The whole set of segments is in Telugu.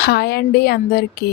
హాయ్ అండి అందరికీ.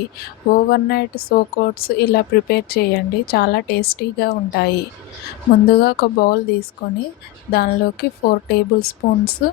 ఓవర్ నైట్ సోక్ ఓట్స్ ఇలా ప్రిపేర్ చేయండి. చాలా టేస్టీగా ఉంటాయి. ముందుగా ఒక బౌల్ తీసుకొని దానిలోకి 4 టేబుల్ స్పూన్స్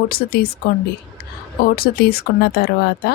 ఓట్స్ తీసుకోండి. ఓట్స్ తీసుకున్న తర్వాత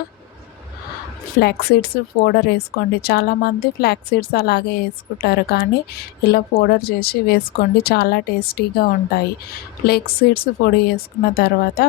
ఫ్లాక్స్ సీడ్స్ పౌడర్ వేసుకోండి. చాలామంది ఫ్లాక్స్ సీడ్స్ అలాగే వేసుకుంటారు, కానీ ఇలా పౌడర్ చేసి వేసుకోండి, చాలా టేస్టీగా ఉంటాయి. ఫ్లాక్స్ సీడ్స్ పొడి వేసుకున్న తర్వాత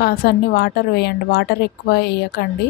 కాసన్ని వాటర్ వేయండి. వాటర్ ఎక్కువ వేయకండి.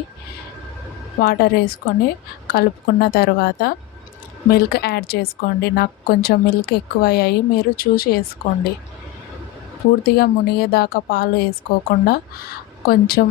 వాటర్ వేసుకొని కలుపుకున్న తర్వాత మిల్క్ యాడ్ చేసుకోండి. నాకు కొంచెం మిల్క్ ఎక్కువ అయ్యాయి, మీరు చూసి వేసుకోండి. పూర్తిగా మునిగేదాకా పాలు వేసుకోకుండా కొంచెం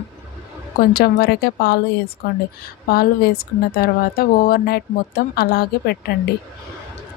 కొంచెం వరకే పాలు వేసుకోండి. పాలు వేసుకున్న తర్వాత ఓవర్ నైట్ మొత్తం అలాగే పెట్టండి.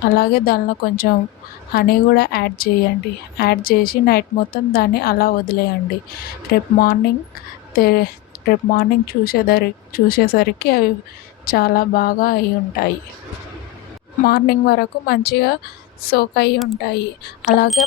అలాగే దానిలో కొంచెం హనీ కూడా యాడ్ చేయండి. యాడ్ చేసి నైట్ మొత్తం దాన్ని అలా వదిలేయండి. రేపు మార్నింగ్ చూసేసరికి అవి చాలా బాగా అయి ఉంటాయి. మార్నింగ్ వరకు మంచిగా సోక్ అయి ఉంటాయి. అలాగే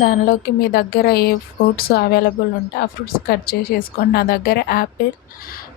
దానిలోకి మీ దగ్గర ఏ ఫ్రూట్స్ అవైలబుల్ ఉంటే ఆ ఫ్రూట్స్ కట్ చేసి వేసుకోండి. నా దగ్గర యాపిల్,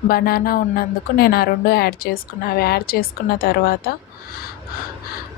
బనానా ఉన్నందుకు నేను ఆ 2 యాడ్ చేసుకున్నా. అవి యాడ్ చేసుకున్న తర్వాత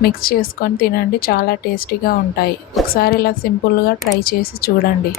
మిక్స్ చేసుకొని తినండి, చాలా టేస్టీగా ఉంటాయి. ఒకసారి ఇలా సింపుల్గా ట్రై చేసి చూడండి,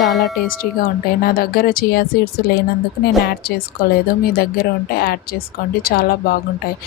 చాలా టేస్టీగా ఉంటాయి. నా దగ్గర చియా సీడ్స్ లేనందుకు నేను యాడ్ చేసుకోలేదు. మీ దగ్గర ఉంటే యాడ్ చేసుకోండి, చాలా బాగుంటాయి.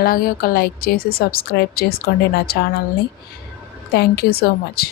అలాగే ఒక లైక్ చేసి సబ్స్క్రైబ్ చేసుకోండి నా ఛానల్ని. Thank you so much.